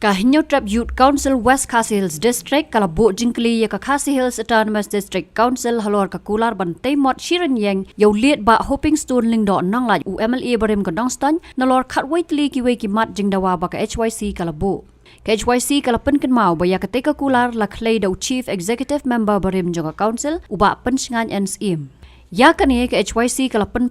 Kahinyo Trap Youth Council West Khasi Hills District kalabo jingkli ya ka Khasi Hills Autonomous District Council halor ka kular bantai mot shirin yang yo liet ba hoping stone ling do nang la UMLA barim ka dongstan nalor khat waitli ki we ki mat jingdawa ba ka HYC kalabo ka HYC kalapen ken mau ba ya ka kular la khlei do Chief Executive Member barim jonga council uba pensngan NSM ya kani ke HYC kalapen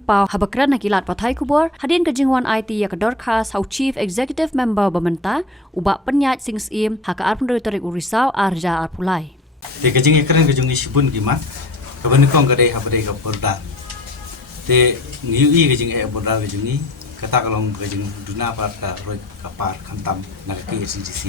pau habakran nakilat pathai kubor hadin ke jingwan IT ya ke dorkas hau Chief Executive Member bamenta uba penyat sing sim haka arpun tarik urisau arja arpulai te ke jing ekran ke jung sibun gimat ke ban kong ke dei habade ke porda te ngiu ke jing e borda ke jungi kata kalong ke jing duna par ka roi ka par khantam na ke CDC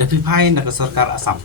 dapi phai na ke sarkar Assam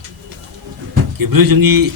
ki bru jungi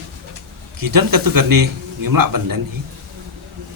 kidan katu karni ngimla bandan hi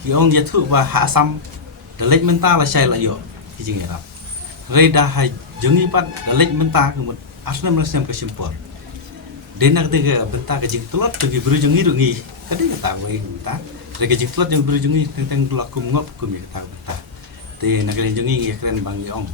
ki ong ya thu ba ha Assam dalek menta la sai la yo ki jing era reda ha jungi pat dalek menta ke mut asna mlasem ke simpor denak de ke benta ke jing tulot ke bru jungi rungi kade ta wei menta re ke jing tulot yang bru jungi teng tulak kum ngop kum ya ta benta te nak le jungi ya kren bang ong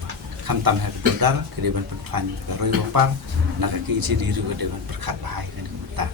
kham tam ha bodar ke de ban phan ka roi wapar nak ke isi di ru de ban perkhat bahai ke menta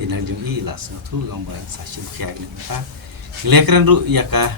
tinang jungi la snatu long ban sa sim khia ni ta lekran ru ya ka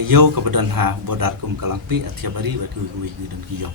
yo ka badan ha bodar kum kalangpi athia bari ba ku dan ki yo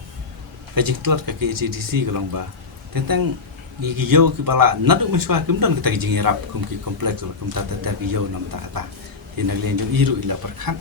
ka jiktot ka ke CDC kalong ba tentang gi yo ki bala nadu miswa kum dan kita jing rap kum ki kompleks kum ta ta ki yo nam ta ta tinang len jung iru ila perkhan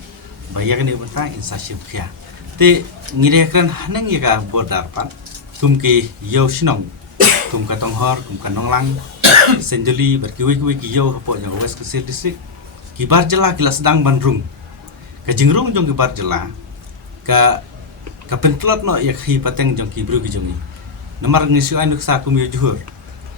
bayar ni banta insa sim khia te ngire kan hanang ya ka bodar pan kum ki yo sinong kum ka tonghor kum ka nonglang senjali berkiwi ki yo hapo yang West Khasi District kibar jela kila sedang bandrung ka jingrung jong kibar jela ka pentlot no yak hi pateng jong ki bru ki jongi namar ngisi ai nuksa kum yo juhur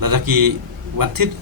ladaki wantit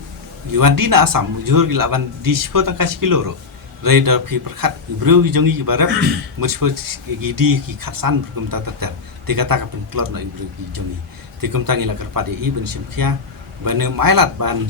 yuandina Assam juhur gila ban di spo tang kas kiloro raida phi perkhat bru ki jongi ki barap muspo gi di ki khatsan kum ta ta te kata ka pentlot no bru ki jongi tikum tangi la karpade i ben simkhia ban mailat ban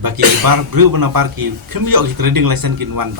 baki bar bru ban par ki khmyo ki trading license kin wan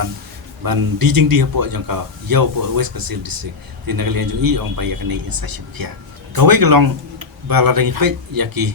ban dijing di hapo jong ka yo po West Khasi District tin nagal yang i ong bai yakni insa simkhia kawai gelong bala dang pe yaki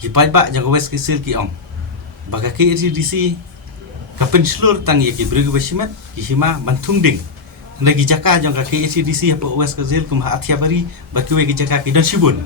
ki pai ba jong West Khasi ki ong baga ki DC kapen slur tang yaki bru ki basimat ki hima bantung ding nagi jaka jong ka DC hapo West Khasi kum ha athia bari baki we ki jaka ki dan sibun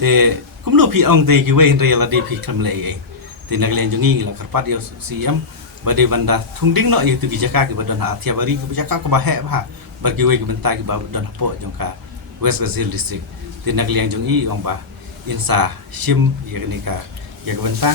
te kumlo pi ong te ki we re la de pi khamle ai te naglen jungi la karpat yo CM bade banda thungding no ye tu ki jaka ki badan athia bari ki jaka ko ba he ba bagi we ki benta ki ba dan po jong ka West Khasi District te naglen jungi ong ba insa sim ye ni ka ya ka benta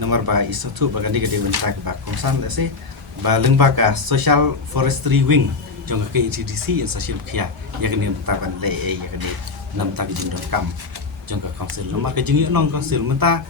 nomor ba isu bagandi ke de benta ki ba kongsan la se ba lengba ka social forestry wing jong ka CDC insa sim khia ye ni benta ban le ye ni nam ta ki jing kam jongka council rumah ke jingi nong council menta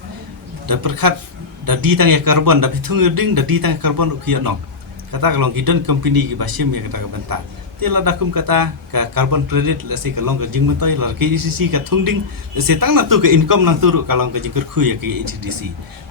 da perkhat da di tang ya karbon da pitung ding da di tang karbon ukhiya nong kata kalau gidan company ki basim ya kata benta tela da kum kata ka carbon credit la se kalong ke jing mentoi la ke ICC ka thungding la se tang na tu ke income nang turu kalong ke jingkur khu ya ke ICDC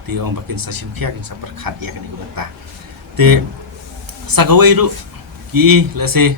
ti ong bakin sasim khia kin sa perkhat ya ke benta te sagawai ru ki la se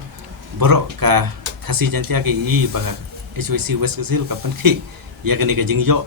borok ka khasi jantia ke i baga HYC West Khasi ka penki ya kini ke jing yo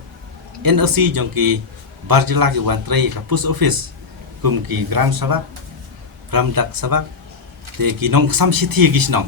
NOC jong ki barjela ki wantrai ka post office kum ki gram sabak gram dak sabak te ki nong sam city ki snong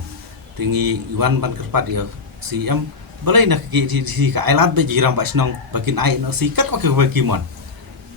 tingi iwan ban kerpat yo CM balai nak ki di ka ailat be jiram ba snong bakin ai NOC kat ko ki mon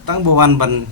tang bawan ban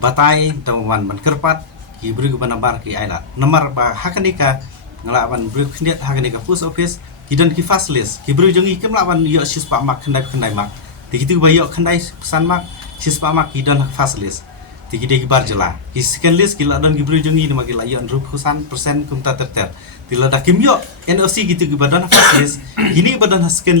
batai tang bawan ban kerpat ki bru ki banabar ki ailat nomor ba hakani ka ngalaban bru khndiat hakani ka post office kidan ki fast list ki bru jongi kem lawan yo sispa mak khandai mak tikitu ba yo khandai pesan mak sispa mak kidan fast list tikide ki bar jela ki second list ki ladan ki bru jongi ni magila yo rup husan persen kum ta ter tilada kim yo NOC gitu ki badan fast list gini badan second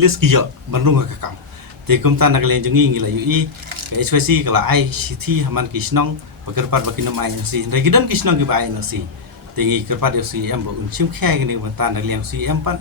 list ki yo menung ka kam te kum ta naglen jongi ngila yo i ke HYC kala ai city haman ki snong bakerpat bakin mai NOC regidan ki snong ki ba NOC tingi kerpat yo CM bo unchim khay ni bata naglen CM pan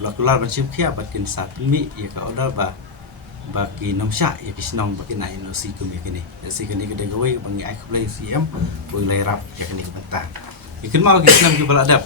lakular macam kia bakin satu mi ya ka order ba baki nomsha ya kisnong bakin ai no si kum ya kini si kini ke gawe bangi ai play CM boleh rap ya kini bata ikan mau kisnong ke baladap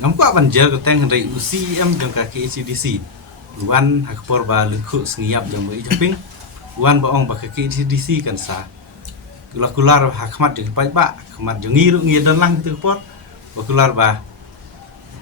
ngamko ban jer keteng hendai UCM jong ka KCDC wan hakpor ba lukhu sengiap jong mai japing wan ba ong ba ka KCDC kan sa kular hakmat jong pai ba khmat jong ngi dan lang tu por kular ba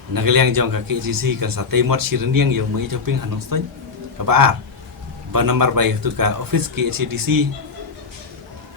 nagaliang jong ka KCDC kan sa temot sirniang jong mai japing hanong stoy ka ba ba nomor ba tu ka office KCDC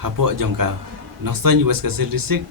hapo jong ka nostoy West Kasihil District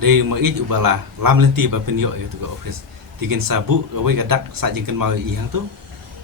de mai ubala lam lenti ba penyo tu ka office tikin sabu gawe gadak sa jengken mau ihang tu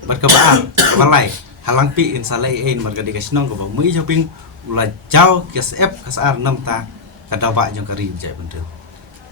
berkebaan kebalai halang pi in salai ein marga de kasnong ko mai shopping ula jauh KSF kasar nam ta kadaba jong kari jai bentu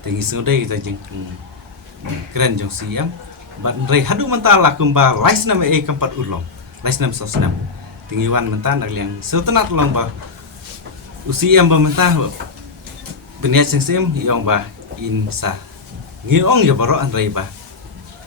tingi sudai kita jeng keren jong siam ban rei hadu mentala kumba lais nam e kampat ulong lais nam sosnam tingi wan mentan dak liang setenat long ba usiam ba mentah beniat sing yong ba in sa ngiong ya baro an rei ba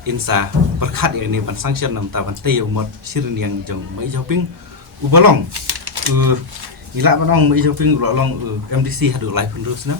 insa berkat yang ni ban sanction nam ta ban teu mot sirin yang jong mai shopping ubalong nila banong mai shopping ulolong MDC hadu lai pun rus na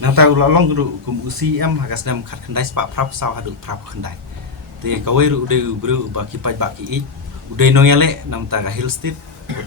nang ta ulolong ru kum UCM hagas nam khat khandai spa prap saw hadu prap khandai te kawai ru de bru ba ki pai ba ki udai nong yale nam ta ga hill state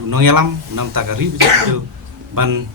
nong yalam nam ta ga ri ban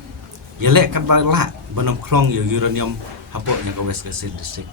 yale kat ba la banom klong yo uranium hapo yang ka West Kasihil District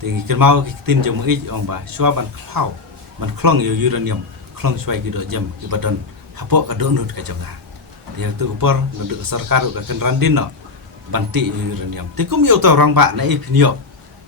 thì cái mau cái tin trong ấy ông bà xóa bàn khao bàn klong yêu uranium klong xoay cái độ jam cái badan hapo cái độ nút cái trong hàng thì yang tu upor nuduk sarkar cái kendaraan din no banti uranium thì cũng yêu tàu orang bạn này pinyo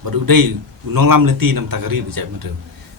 baru đây nong lam lenti nam tagari bijak betul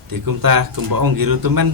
thì cũng ta cũng bohong gitu teman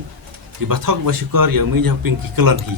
di batok bersyukur ya mai japing ki kelon hi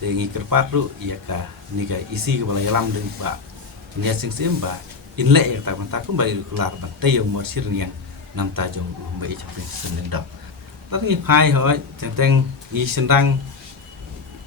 thì ngi kerpat ru ya ka ni ga isi ke bala yalam deui ba nia sing sim ba in le ya ta manta ku bai kelar ban tay yo mo sir yang nam ta jong bai japing senen dok tất nhiên phai hỏi teng i sendang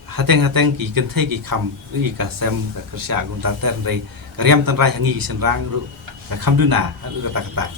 hateng ki ken thai ki kham ri ka sem ka kersya gun ta ten rei kariam tan rai hangi sendang ru ka kham duna ka kata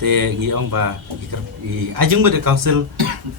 te ngi ong ba i ajung bede council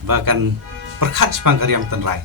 và kan perkhat spang kariam tan rai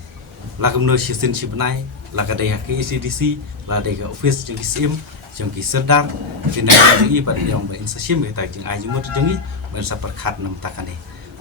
la kum no sisin sibnai la ka dei ki CDC la dei ka office jong sim jong ki serdar kinai i ba yong ba insasim ta jing ajung mo jong i ben sa perkhat nam ta kane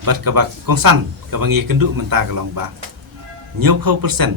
bat ka ba kongsan ka bangi kendu menta ka long ba nhiều khâu persen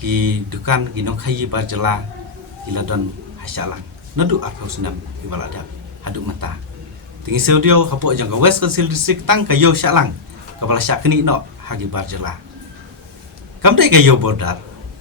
ki dukan ki nong khayi bar jala ila don hasalang nadu akhau senam ki balada hadu mata tingi studio hapo jang ka West Kasihil District tang ka yo salang ka bala syakni no hagi bar jala kam dai ka yo bodar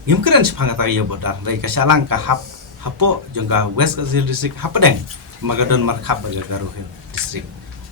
ngim keren sepanga ta yo bodar dai ka salang ka hapo jang ka West Kasihil District hapadeng magadon markhap ba garuhin district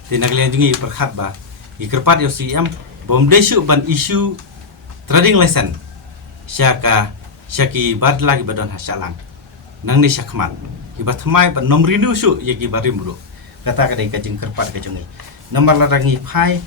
tinagalian jungi perkhat ba ikerpat yo CM bom desu ban isu trading license syaki bad lagi badan hasalang nang ni syakman ibat thmai ban nom rindu su yaki barim bro kata kadai ka jeng kerpat ka jongi nomor larangi phai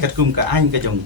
kat kum ka an ka jong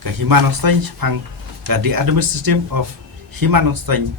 ka himanostain phang ka the administration of himanostain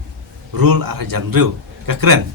rule arajan ru ka keren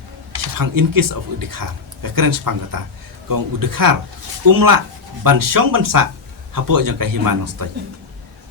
phang in case of udikhar ka keren phang kata kong udikhar umla ban syong ban sa hapo jong ka himanostain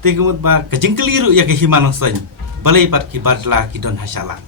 tegumut ba kajeng keliru ya ke himanostain balai pat ki badla ki don hasalang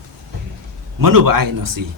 manu ba ai no si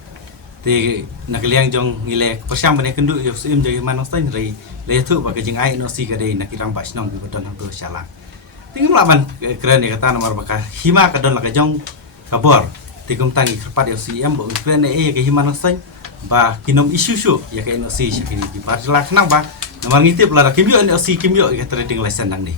te nakliang jong ngile persyam bane kendu yo sim jong himanostain rei le thu ba kajeng ai no si ka dei nakirang ba snong ki badon hang to hasalang tingum laban keren ya kata nomor ba hima ka don la ka jong kabor tigum tangi kerpat yo sim ba keren e ke himanostain ba kinom isu su ya ke no si syakini ki badla kenang ba nomor ngitip la kimyo no si kimyo ka trading license nang ni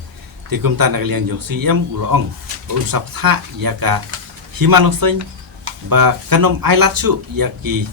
tikum tan kalian jong CM ulong usap tha ya ka himanostain ba kanom ailat su ya ki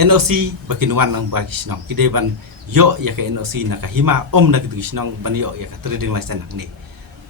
NOC bakinuan nang ba kisnong kide ban yo ya ka NOC na ka hima na kitu kisnong ban yo ya ka trading license nang ni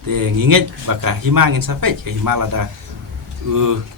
te nginget ba ka hima ngin sapai ka hima lada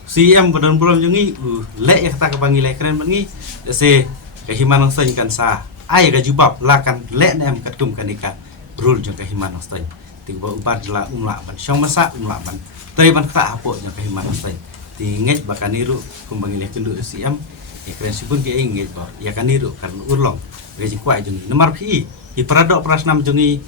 CM badan bulan jongi le ya ta ka bangi le keren bangi se ka himanostain kan sa ai ka jubab lakan le nem katum kanika rule jong ka himanostain tiba ubar jela umla ban syong masa umla ban tai ban ka hapo jong ka himanostain ti nget bakaniru kumbangi le kendu CM e keren sibun ke nget ba ya kaniru kan urlong reji kwai jong nomor pi i paradok prasnam jongi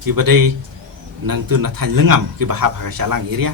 ki badai nang tu na than lengam ki bahap ha salang area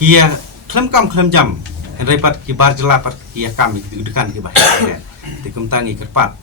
kia klem kam klem jam henrai pat ki bar jela pat ki kam ki dukan ki bah tikum tangi kerpat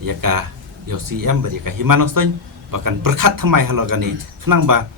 ya ka yo CM bari ka himanoston bahkan berkat thamai halogani kenang ba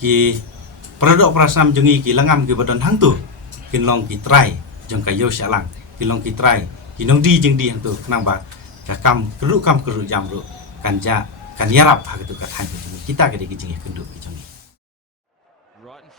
ki produk prasam jungi ki langam ki badan hangtu kinlong ki try jong ka yo shalang kinlong ki try kinong di jeng di hangtu kenang ba ka kam keru jam ru kanja kan yarap ha gitu ka than kita ke ki jeng kendu ki jongi.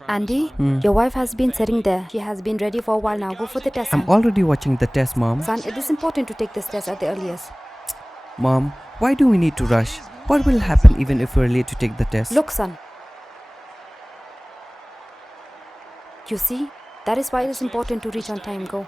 Andy, your wife has been sitting there. She has been ready for a while now. Go for the test. I'm son. already watching the test, Mom. Son, it is important to take this test at the earliest. Mom, why do we need to rush? What will happen even if we're late to take the test? Look, son. You see, that is why it is important to reach on time. Go.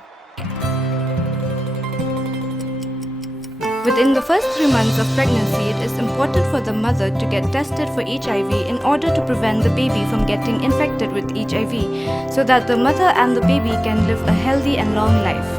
Within the first 3 months of pregnancy, it is important for the mother to get tested for HIV in order to prevent the baby from getting infected with HIV, so that the mother and the baby can live a healthy and long life.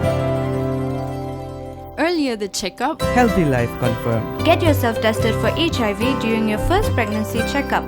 Earlier the checkup, Healthy life confirmed. Get yourself tested for HIV during your first pregnancy checkup.